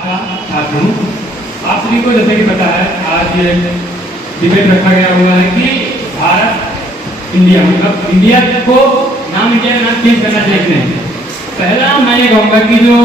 आपका छात्र हूँ। आप सभी को जैसे कि पता है, आज ये डिबेट रखा गया हुआ है कि भारत इंडिया, मतलब इंडिया को नाम, इंडिया का नाम चेंज करना चाहिए नहीं। पहला मैं ये कहूँगा कि जो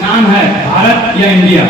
नाम है भारत या इंडिया,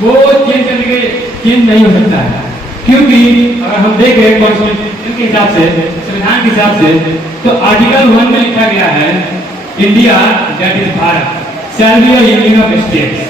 वो चेंज करने के चेंज नहीं हो सकता है, क्योंकि अगर हम देखें कॉन्स्टिट्यूशन के हिसाब से, संविधान के हिसाब से, तो आर्टिकल 1 में लिखा गया है India that is Bharat shall be a union of states,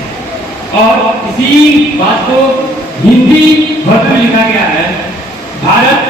और इसी बात को हिंदी वर्ड में लिखा गया है भारत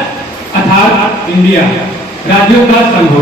अर्थात इंडिया राज्यों का संघ।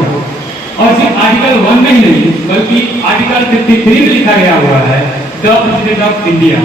और सिर्फ आर्टिकल 1 में ही नहीं, बल्कि आर्टिकल 53 में लिखा गया हुआ है the president of India.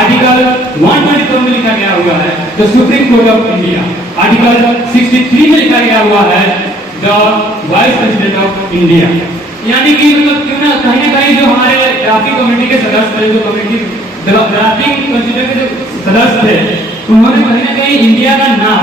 Article 124 में लिखा गया हुआ है the supreme court of India. Article 63 में लिखा गया हुआ है the vice president of India. यानी कि मतलब क्यों ना कहीं जो हमारे ड्राफ्टिंग कमेटी के सदस्य थे, जो कमेटी ड्राफ्टिंग कॉन्स्टिट्यूशन के जो सदस्य थे, उन्होंने कहीं ना कहीं इंडिया का नाम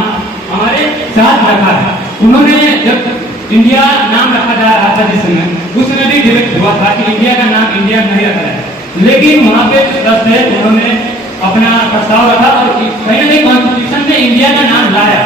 हमारे साथ रखा है। उन्होंने जब इंडिया नाम रखा जा रहा था जिस समय, उस समय भी डिबेट हुआ था कि इंडिया का नाम इंडिया नहीं रखा है, लेकिन वहां पे सदस्य उन्होंने अपना प्रस्ताव रखा और कहीं ना कहीं कॉन्स्टिट्यूशन में इंडिया का नाम लाया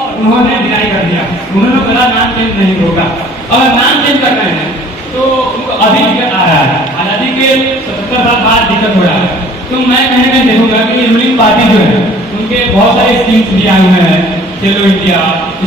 और उन्होंने डिनाई कर दिया। उन्होंने कहा नाम चेंज नहीं होगा, और नाम चेंज कर रहे हैं तो उनको अभी दिक्कत आ रहा है, आजादी के 77 साल बाद दिक्कत हो रहा है। तो मैं कहीं ना कहीं देखूंगा कि रूलिंग पार्टी जो है उनके बहुत सारे स्कीम्स भी आए हुए हैं, खेलो India,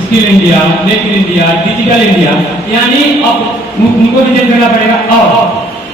skill India, make in India, digital India, यानी अब उनको भी चेंज करना पड़ेगा। और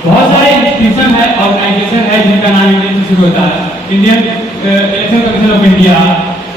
बहुत सारे इंस्टीट्यूशन है, ऑर्गेनाइजेशन है जिनका नाम इंडियन से शुरू होता है, Indian election commission of India,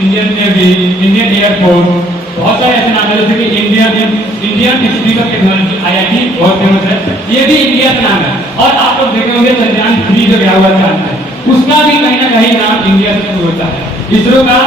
Indian navy, Indian air force, बहुत सारे ऐसे नाम है जैसे कि Indian institute of technology IIT बहुत फेमस है, ये भी इंडिया का नाम है। और आप लोग देखे होंगे चंद्रयान 3 जो गया हुआ चांद में, उसका भी कहीं ना कहीं नाम इंडिया से शुरू होता है। इसरो का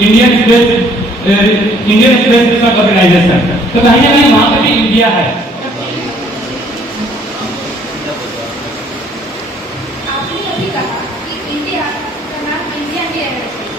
इंडियन स्पेस रिसर्च ऑर्गेनाइजेशन, तो कहीं ना कहीं वहां पर भी इंडिया है। आपने अभी कहा कि इंडिया का नाम इंडिया ही रहना चाहिए,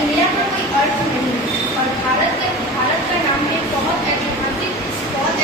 इंडिया का कोई अर्थ नहीं है, और भारत का नाम है बहुत ऐतिहासिक, बहुत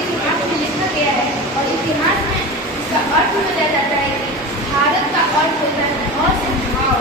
इतिहास में लिखा गया है, और इतिहास में इसका अर्थ मिला जाता है कि भारत का अर्थ होता है अ से भाव,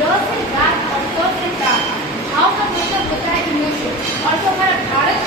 र से रात और क से रात। भाव का मतलब होता है इमोशन, और जो हमारा भारत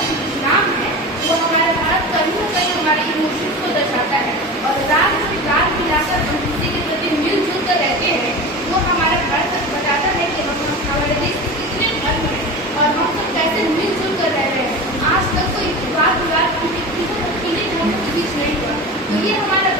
नाम है वो हमारा भारत कहीं ना कहीं हमारे इमोशंस को दर्शाता है। और रात से रात मिलाकर हम किसी के प्रति मिलजुल कर रहते हैं, वो हमारा भारत बताता है कि हम हमारे देश के कितने धर्म हैं और हम सब कैसे मिलजुल कर रह रहे हैं। आज तक कोई विवाद किन्हीं धर्मों के बीच नहीं हुआ। तो ये हमारा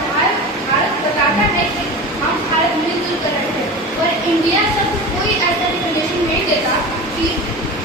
भारत बताता है कि हम भारत मिलजुल कर रहते हैं। और इंडिया सब कोई ऐसा रिकॉग्निशन नहीं देता कि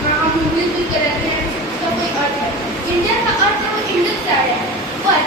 हम मिलजुल कर रहते हैं, उसका कोई अर्थ है। इंडिया का अर्थ है वो इंडस से आया है, पर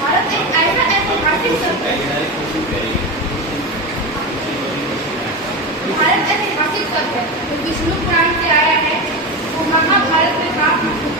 भारत एक ऐसा ऐतिहासिक शब्द है, भारत ऐतिहासिक शब्द है जो विष्णु पुराण से आया है, वो महाभारत में था,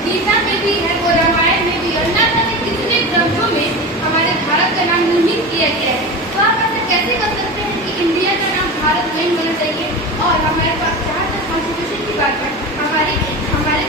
गीता में भी है, वो रामायण में भी, और न जाने कितने ग्रंथों में हमारे भारत का नाम निहित किया गया है। तो आप ऐसा कैसे कर सकते हैं कि इंडिया का नाम भारत नहीं होना चाहिए? और हमारे पास जहाँ तक कॉन्स्टिट्यूशन की बात है, हमारे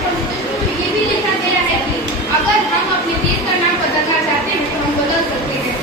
कॉन्स्टिट्यूशन में ये भी लिखा गया है कि अगर हम अपने देश का नाम बदलना चाहते हैं तो हम बदल सकते हैं।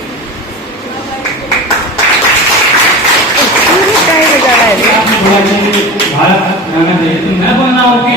भारत रहना चाहिए, तो मैं बोलना हूँ कि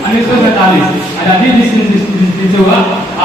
1947 आजादी जिस हुआ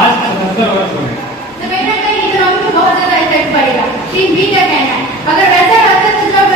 आज 77 वर्ष हो गए। तो बेटा कहीं इकोनॉमी को बहुत ज्यादा इफेक्ट पड़ेगा। टीम बी क्या कहना है? अगर वैसा रहता तो जब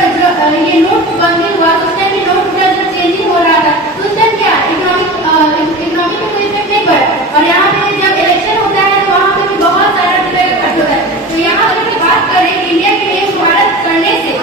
ये नोटबंदी हुआ तो उस टाइम भी नोट जब चेंजिंग हो रहा था तो उस टाइम क्या इकोनॉमी पे कोई इफेक्ट नहीं पड़ा। और यहाँ पे जब इलेक्शन होता है तो वहाँ पे भी बहुत सारा इफेक्ट होता है। तो यहाँ अगर बात करें इंडिया के लिए भारत करने से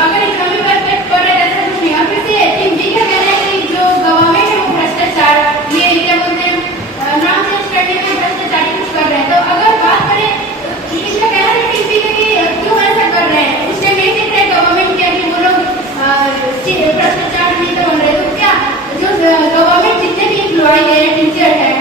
अगर इकोनॉमी पर इफेक्ट पड़ रहा है ऐसा कुछ नहीं। और फिर से टीम बी का कहना है कि जो गवर्नमेंट है वो भ्रष्टाचार, ये क्या बोलते हैं, नाम चेंज करने में भ्रष्टाचारी कुछ कर रहे हैं। तो अगर बात करें इनका कहना है टीम बी का कि क्यों ऐसा कर रहे हैं, उसने नहीं देख रहे गवर्नमेंट के कि वो लोग भ्रष्टाचार नहीं तो बन रहे। तो क्या जो गवर्नमेंट जितने भी एम्प्लॉय है, टीचर है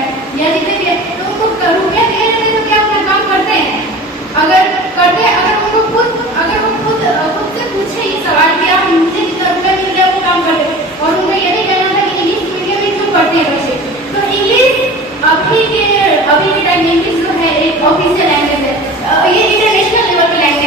या जितने भी है, तो उनको रुपया दिया जाता है तो क्या अपना काम करते हैं? अगर करते हैं, अगर वो खुद से पूछे ये सवाल कि आप मुझे जितना रुपया मिल रहा है वो काम करते हैं। और उनको ये भी कहना था कि इंग्लिश मीडियम में क्यों पढ़ते हैं बच्चे? तो इंग्लिश अभी के टाइम इंग्लिश जो है एक ऑफिशियल लैंग्वेज है, ये इंटरनेशनल लेवल की लैंग्वेज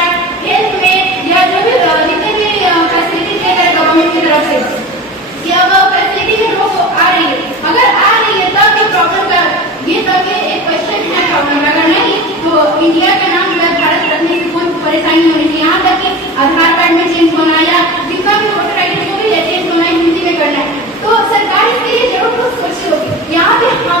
इंडिया का नाम जो है भारत रखने से कोई परेशानी होनी चाहिए। यहाँ तक कि आधार कार्ड में चेंज होना या जितना भी वोटर आईडी जो भी है चेंज होना है हिंदी में करना है, तो सरकार इसके लिए जरूर कुछ सोची होगी। यहाँ पे हम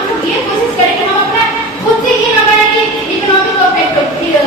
लोग ये कोशिश करें कि हम अपना खुद से ये ना करें कि इकोनॉमिक इफेक्ट होती है।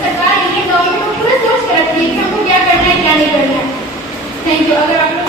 सरकार इंडियन गवर्नमेंट को पूरे सोच कर रखती है कि हमको क्या करना है क्या नहीं करना है। Thank you. अगर आप लोग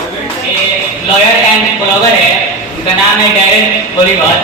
लॉयर एंड ब्लॉगर है, उनका नाम है डैरेन ओलिवर।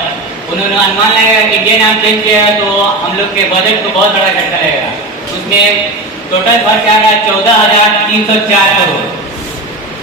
उन्होंने अनुमान लगाया इंडिया नाम चेंज किया तो हम लोग के बजट को बहुत बड़ा झटका लगेगा। उसमें टोटल खर्च आ रहा है 14,304 करोड़।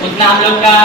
उतना हम लोग का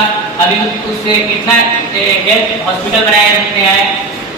अभी उससे कितना हेल्थ हॉस्पिटल बनाए रखते हैं,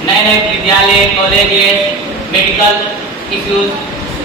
नए नए विद्यालय कॉलेजेस मेडिकल इश्यूज,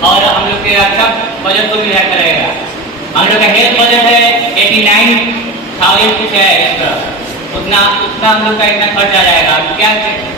और हम लोग के अच्छा बजट को भी हैक करेगा। हम लोग का हेल्थ बजट है 89,000 कुछ है एक्स्ट्रा, उतना हम लोग का इतना खर्च आ जाएगा। क्या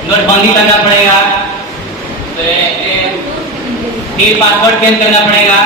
नोटबंदी करना पड़ेगा, फिर पासवर्ड चेंज करना पड़ेगा,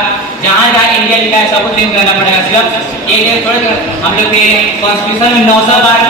जहाँ जहाँ इंडिया लिखा है सबको चेंज करना पड़ेगा। सिर्फ एक थोड़े हम लोग के कॉन्स्टिट्यूशन में 900 बार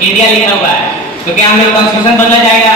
इंडिया लिखा हुआ है, तो क्या हम लोग कॉन्स्टिट्यूशन बदला जाएगा?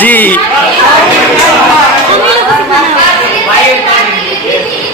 जी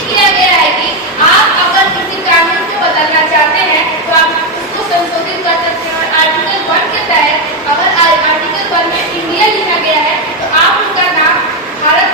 किया गया है कि आप अगर किसी कानून से बदलना चाहते हैं तो आप उसको संशोधित कर सकते हैं। आर्टिकल 1 के तहत अगर आर्टिकल 1 में इंडिया लिखा गया है तो आप उनका नाम भारत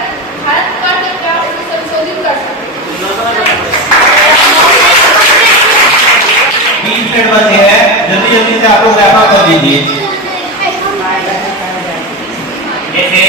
कर उसको संशोधित कर सकते हैं। 20 मिनट बचे हैं, जल्दी जल्दी से आप लोग रैप अप कर दीजिए। जैसे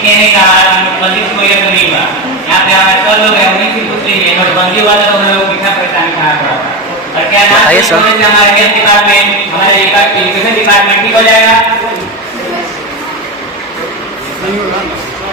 कहने का नोटबंदी को यह तो नहीं हुआ, यहाँ पे हमारे सर लोग हैं उन्हीं से पूछ लीजिए नोटबंदी हुआ था तो हम लोग कितना परेशानी खाना पड़ा था। और क्या नाम से हमारा हेल्थ डिपार्टमेंट हमारे एजुकेशन डिपार्टमेंट ठीक हो जाएगा?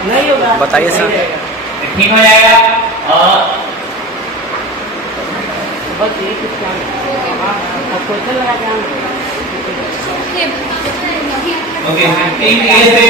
नहीं होगा, बताइए सर। ठीक हो जाएगा। और ओके ठीक है से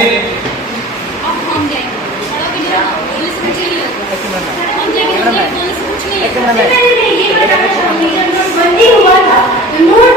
नोटबंदी हुआ था, नोट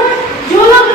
जो लोग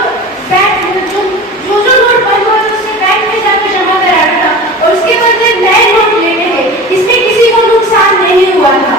बैंक जो नोट बंद हुआ उसने बैंक में जाकर जमा करा था और उसके बदले नए नोट लेने हैं, इसमें किसी को नुकसान नहीं हुआ था।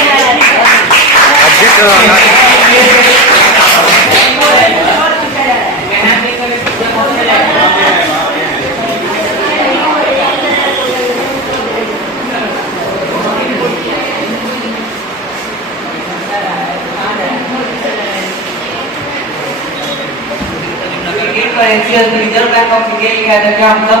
रिजर्व बैंक ऑफ इंडिया लिखा है, क्या हम सब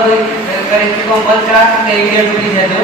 करेंसी को बंद करा सकते हैं? इंडियन रुपीज है तो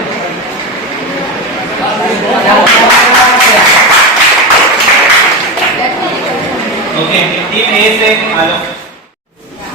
ओके टीम ए से हेलो।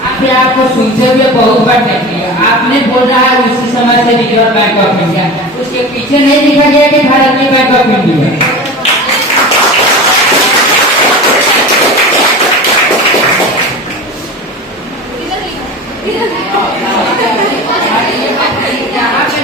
आपने आपको सुनते हुए बहुत बार देख लिया, आपने बोल रहा है उसी समय से रिजर्व बैंक ऑफ इंडिया, उसके पीछे नहीं लिखा गया कि भारतीय बैंक ऑफ इंडिया।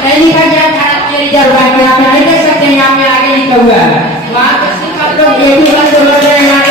नहीं लिखा गया भारतीय रिजर्व बैंक, यहाँ पे नहीं देख सकते, यहाँ पे आगे लिखा हुआ है। वहाँ पे सिर्फ आप लोग ये भी बात बोल रहे हैं यहाँ पे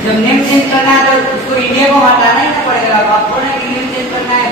जब नेम चेंज करना है तो उसको इंडिया को हटाना ही ना पड़ेगा। आपको ना नेम चेंज करना है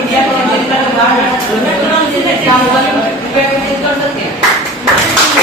इंडिया को चेंज करके बाहर कर सकते हैं।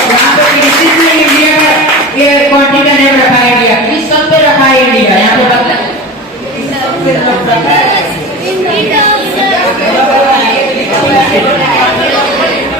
यहाँ पे किसी ने इंडिया के कंट्री का नेम रखा है इंडिया, किस सब पे रखा है इंडिया, यहाँ पे बता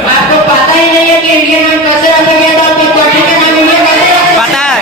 आपको पता ही नहीं है कि इंडिया नाम कैसे रखा गया था, आपकी कंट्री का नाम इंडिया कैसे पता है।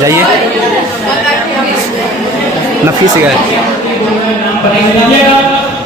जाइए नफीस गए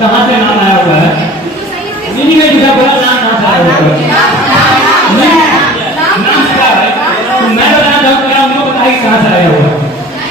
कहाँ से नाम आया हुआ है? इन्हीं में जुड़ा बोला नाम आया हुआ है। नाम क्या है? तो मैं बताना चाहूँ क्या उनको बताया कि कहाँ से आया हुआ है?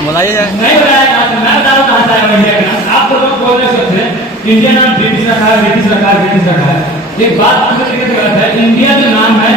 बोलाइए। नहीं बताया कहाँ से, मैं बता रहा हूँ कहाँ से आया हुआ इंडिया का नाम। आप तो लोग बोल रहे सकते हैं इंडिया नाम ब्रिटिश रखा है, ब्रिटिश रखा है, ब्रिटिश रखा है। एक बात पूरी तरीके से गलत है। इंडिया जो नाम है,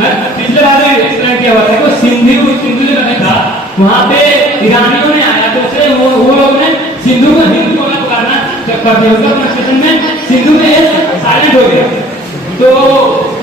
मैं पिछले बार एक्सप्लेन किया हुआ था कि सिंधु जो नहीं था, वहाँ पे ईरानियों ने आया तो उससे वो लोग ने सिंधु को हिंदू को पुकारना प्रोनाउंसिएशन में सिंधु में साइलेंट हो गया। तो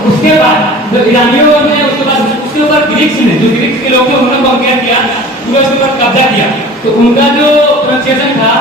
उसके बाद जब ईरानियों ने उसके ऊपर ग्रीक्स ने, जो ग्रीक्स के लोग थे, उन्होंने कंपेयर किया, पूरा उसके ऊपर कब्जा किया। तो उनका जो प्रोनाउंसिएशन था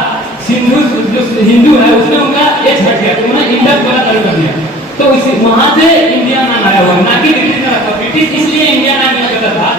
सिंधु, जो हिंदू है, उसमें उनका एच हट गया, तो उन्होंने इंडस बोला चालू कर दिया। तो वहां से इंडिया नाम आया हुआ, ना कि ब्रिटिश ने रखा। ब्रिटिश इसलिए इंडिया नाम यूज करता था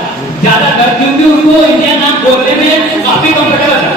ज्यादातर क्योंकि उनको इंडिया नाम बोलने में काफी कंफर्टेबल था,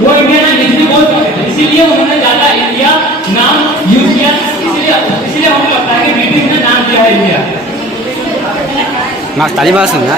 वो इंडिया नाम इजीली बोल सकते थे, इसीलिए उन्होंने ज्यादा इंडिया नाम यूज किया। इसलिए हमको लगता है कि ब्रिटिश ने नाम दिया है इंडिया। ताली बात सुन होना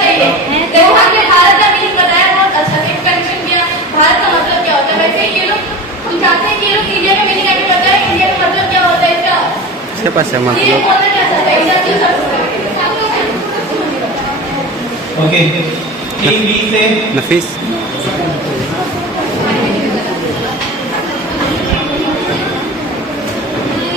चाहिए। त्योहार के भारत का मीनिंग बताया, बहुत अच्छा से कनेक्शन किया, भारत का मतलब क्या होता है। वैसे ये लोग, हम चाहते हैं कि ये लोग इंडिया का मीनिंग आगे बताए, इंडिया का मतलब क्या होता है इसका, इसके पास है ये मतलब बोलना क्या चाहता है, इसका क्यों सब ओके, टीम बी से नफीस।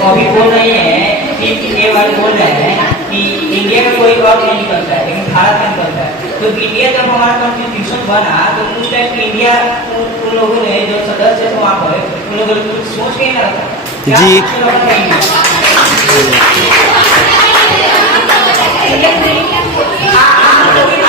अभी बोल रहे हैं कि ये बात बोल रहे हैं कि इंडिया का कोई और नहीं निकलता है, लेकिन भारत का निकलता है। तो इंडिया जब हमारा कॉन्स्टिट्यूशन बना तो उस टाइम इंडिया उन लोगों ने जो सदस्य थे वहाँ पर, उन लोगों ने कुछ सोच के ही ना रखा जी।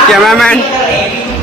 कैमरामैन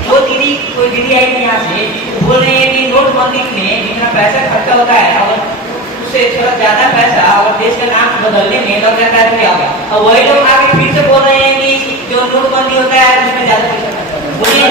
वो दीदी, कोई दीदी आई थी यहाँ से, बोल रही है कि नोटबंदी में जितना पैसा खर्चा होता है और उससे थोड़ा ज्यादा पैसा और देश का नाम बदलने में तो क्या होगा। और वही लोग आगे फिर से बोल रहे हैं कि जो नोटबंदी होता है उसमें ज्यादा पैसा खर्चा होता है। बोलिए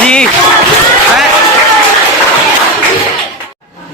जी।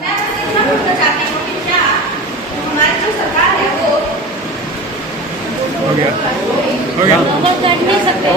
मैं बस इतना पूछना चाहती हूँ कि क्या हमारी जो सरकार है वो हो गया। कर नहीं सकते,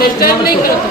सिस्टम नहीं करते।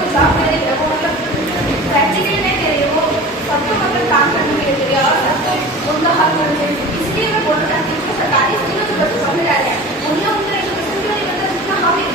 प्रैक्टिकली नहीं करे, वो सबको मतलब काम करने के लिए और सबको उनका हक करने के लिए। इसलिए मैं बोलना चाहती हूँ कि सरकारी स्कूलों जो बच्चे पढ़ने जा रहे हैं उन्हें उनका एजुकेशन क्यों नहीं पता, जितना हम एक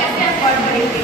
कैसे अफोर्ड करेंगे।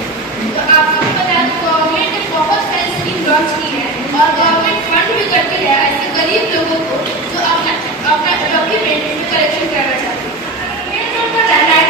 तो आपको पता है गवर्नमेंट ने बहुत सारी स्कीम लॉन्च की है और गवर्नमेंट फंड भी करती है ऐसे गरीब लोगों को जो अपना डॉक्यूमेंट में करेक्शन करना चाहते हैं।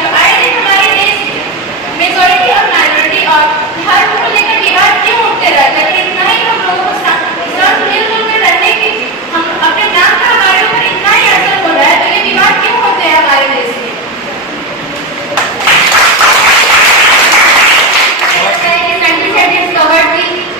तो आए दिन हमारे देश मेजॉरिटी और माइनॉरिटी और धर्म को लेकर विवाद क्यों उठते रहते हैं। इतना ही हम लोगों को सब मिलजुल कर रहने की, हम अपने नाम का हमारे ऊपर इतना ही असर हो रहा है, तो ये विवाद क्यों होते हैं हमारे देश में।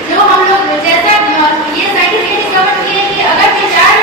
जो हम लोग जैसा ये साइंटिस्ट डिस्कवर किए कि अगर विचार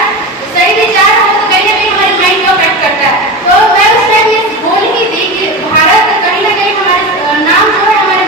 सही विचार हो तो कहीं ना कहीं हमारे माइंड को अफेक्ट करता है। तो मैं उस टाइम ये बोल ही थी कि भारत कहीं ना कहीं हमारे नाम जो है हमारे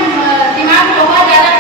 दिमाग में बहुत ज्यादा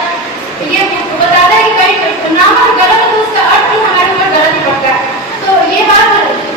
ये बताता है कि कहीं नाम अगर गलत हो तो उसका अर्थ भी हमारे ऊपर गलत ही पड़ता है। तो ये बात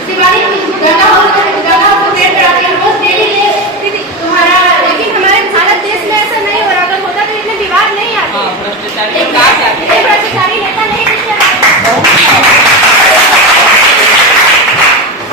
शिवानी गंगा हाउस को क्रिएट कराती है रोज डेली तुम्हारा, लेकिन हमारे भारत देश में ऐसा नहीं हो रहा। अगर होता तो इतने विवाद नहीं आते, भ्रष्टाचारी नेता नहीं दिखते।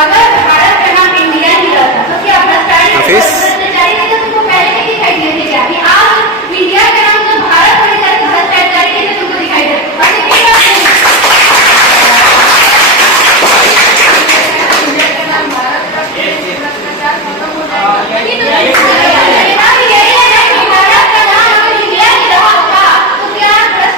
अगर भारत का नाम इंडिया ही रहता तो क्या भ्रष्टाचारी नेता तुमको पहले नहीं दिखाई देते क्या? अभी आज इंडिया का नाम जो भारत होने जाए तो भ्रष्टाचारी नेता तुमको दिखाई दे।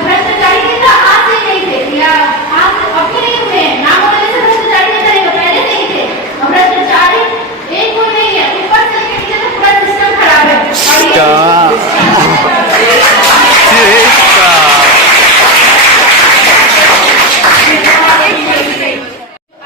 भ्रष्टाचारी नेता आज से नहीं थे या आज अभी नहीं हुए, नाम बदलने से भ्रष्टाचारी नेता नहीं, पहले से ही थे। और भ्रष्टाचारी एक कोई नहीं है, ऊपर से लेकर नीचे तक पूरा सिस्टम खराब है।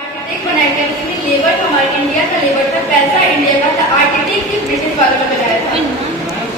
आर्किटेक्ट बनाया गया, उसमें लेबर हमारे इंडिया का लेबर था, पैसा इंडिया का था, आर्किटेक्ट सिर्फ ब्रिटिश वालों ने बनाया था,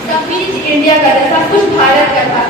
सब बीच इंडिया का था, सब कुछ भारत का था।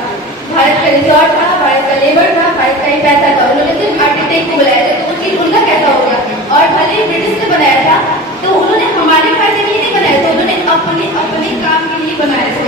भारत का रिजॉर्ट था, भारत का लेबर था, भारत का ही पैसा था। उन्होंने सिर्फ आर्किटेक्ट को बुलाया था, तो वो चीज उनका कैसा हो गया। और भले ही ब्रिटिश ने बनाया था तो उन्होंने हमारे फायदे के लिए नहीं बनाया था, उन्होंने अपने अपने काम के लिए बनाया था।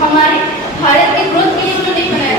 हमारे भारत के ग्रोथ के लिए उन्होंने बनाया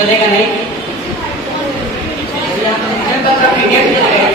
चलेगा नहीं। इंडिया की चलेगा।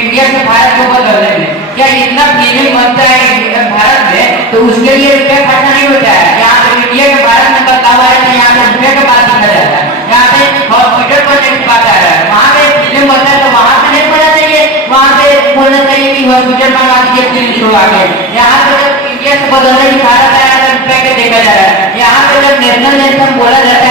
इंडिया से भारत को बदलने में क्या इतना फीलिंग बनता है भारत में, तो उसके लिए रुपया खर्चा नहीं होता है। यहाँ पे इंडिया के भारत में बदलाव है तो यहाँ पे रुपये का बात लिखा जाता है। यहाँ पे हॉस्पिटल प्रोजेक्ट बात आ रहा है, वहाँ पे फीलिंग बनता है तो वहाँ पे नहीं पढ़ना चाहिए, वहाँ पे बोलना चाहिए कि हॉस्पिटल बनवा दीजिए फिर शुरू आगे। यहाँ पे जब इंडिया से बदलने की भारत आया तो रुपये के देखा जा रहा है। यहाँ पे जब नेशनल एंथम बोला जाता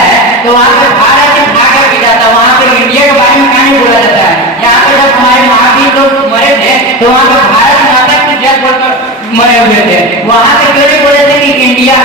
है तो वहाँ पे भारत के भाग भी जाता है, वहाँ पे इंडिया के बारे में क्या नहीं बोला जाता है। यहाँ पे जब हमारे महावीर लोग मरे थे तो वहाँ पे भारत माता की जय बोलकर मरे हुए थे, वहाँ पे क्यों नहीं बोले थे कि इंडिया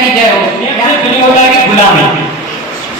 की जय हो। फीलिंग होता है कि गुलामी।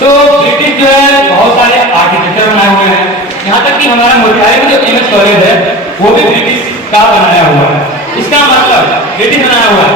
तो ब्रिटिश जो है बहुत सारे आर्किटेक्चर बनाए हुए हैं, यहाँ तक कि हमारा मोतिहारी में जो एमएस कॉलेज है वो भी ब्रिटिश का बनाया हुआ है। इसका मतलब ब्रिटिश बनाया हुआ है,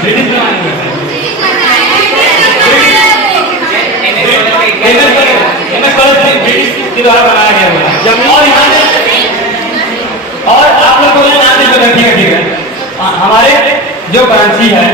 ब्रिटिश बनाया हुआ है। एमएस कॉलेज ब्रिटिश के द्वारा बनाया गया हुआ है। और यहाँ पे और आप लोग बोले नाम नहीं पता, ठीक है। हमारे जो करेंसी है,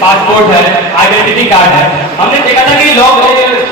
पासपोर्ट है, आइडेंटिटी कार्ड है, हमने देखा था कि लोग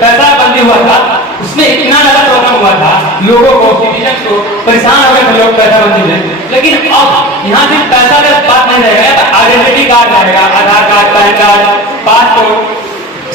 पैसा बंदी हुआ था, उसमें इतना ज्यादा प्रॉब्लम हुआ था, लोगों को, सिटीजन को परेशान हो गए थे लोग पैसा बंदी में। लेकिन अब यहाँ से पैसा का बात नहीं रहेगा, आइडेंटिटी कार्ड रहेगा, आधार कार्ड, पैन कार्ड, पासपोर्ट,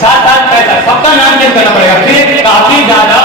साथ साथ पैसा, सबका नाम चेंज करना पड़ेगा। फिर काफी ज्यादा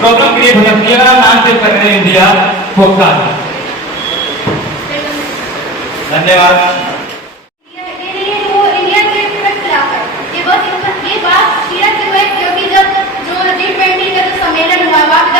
प्रॉब्लम क्रिएट हो सकती है अगर हम नाम चेंज कर रहे हैं इंडिया होगा। धन्यवाद।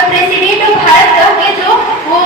प्रेसिडेंट ऑफ भारत के जो वो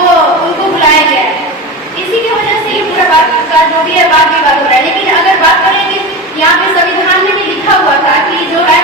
उनको बुलाया गया है, इसी की वजह से ये पूरा बात का जो भी है बात हो रहा है। लेकिन अगर बात करें कि यहाँ पे संविधान में भी लिखा हुआ था कि जो है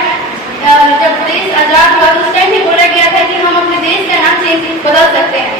जब देश आजाद हुआ तो उस टाइम भी बोला गया था कि हम अपने देश का नाम चेंज बदल सकते हैं।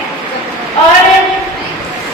और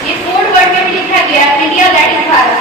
ये कोड वर्ड में भी लिखा गया इंडिया दैट इज भारत।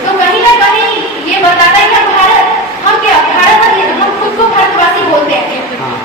तो कहीं ना कहीं ये बताता है कि भारत हम क्या भारत हम खुद को भारतवासी बोलते हैं,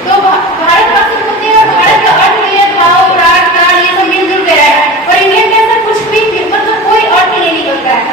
तो भारतवासी बोलते हैं और भारत का अर्थ में भाव प्राण काल ये सब मिलजुल के रहा है। और इंडिया के अंदर कुछ भी मतलब कोई अर्थ नहीं निकलता है।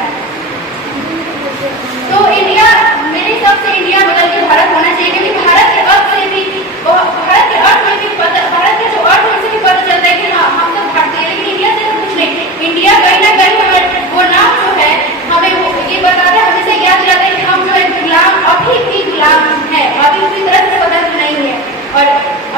तो इंडिया मेरे हिसाब से इंडिया बदल के भारत होना चाहिए, क्योंकि भारत के अर्थ से भी भारत के अर्थ में भी भारत के जो अर्थ है उनसे भी पता चलता है कि हाँ हम तो भारतीय, लेकिन इंडिया से तो कुछ नहीं। इंडिया कहीं ना कहीं हमारे वो नाम जो है हमें वो ये बताता है, हमेशा याद दिलाता है कि हम जो है गुलाम अभी भी गुलाम है, अभी पूरी तरह से स्वतंत्र नहीं है। और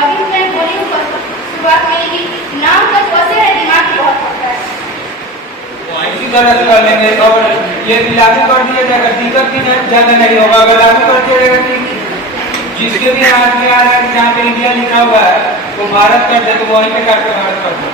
अभी मैं बोली हूँ शुरुआत में कि नाम का जो असर है दिमाग में बहुत पड़ता है। इसी तरह से कर लेंगे और ये लागू कर दिया जाएगा, दिक्कत भी ज्यादा नहीं होगा। अगर लागू कर दिया जाएगा कि जिसके भी हाथ में आ रहा है जहाँ पे इंडिया लिखा हुआ है तो भारत कर दे, तो वहीं पे काट के भारत कर दे।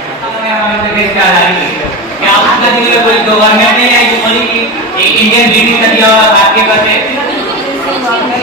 क्या उसका दिया कोई गवर्नमेंट ने या बोली कि इंडियन ब्रिटिश का दिया हुआ आपके पास है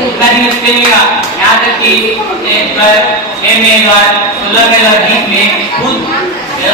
उसका दिन चलेगा। यहाँ तक कि 16 में खुद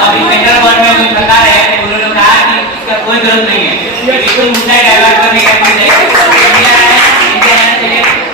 अभी सेंट्रल गवर्नमेंट जो सरकार है उन्होंने कहा कि इसका कोई जरूरत नहीं है, कोई मुद्दा डाइवर्ट करने का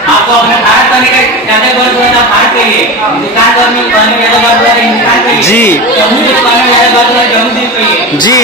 आपको अपना भारत करने का ज्यादा गर्व होना भारत के लिए, हिंदुस्तान करने में ज्यादा गर्व होना हिंदुस्तान के लिए, जी जम्मू देश करने में ज्यादा गर्व होना जम्मू देश के लिए, जी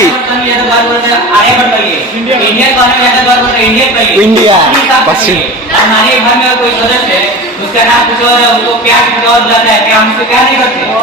ज्यादा गर्व होना आर्यभट्ट के लिए, इंडियन करने में ज्यादा गर्व होना इंडियन के लिए, इंडिया पश्चिम। हमारे घर में कोई सदस्य है उसका नाम कुछ और है, उसको क्या कुछ और बुलाता है, क्या हम उससे क्या नहीं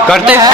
करते हैं।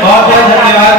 बहुत बहुत धन्यवाद।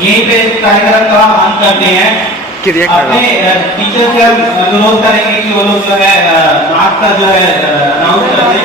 यहीं पे इस कार्यक्रम का हम अंत करते हैं। अपने टीचर से हम अनुरोध करेंगे कि वो लोग जो है मार्क्स का जो है अनाउंस कर दें।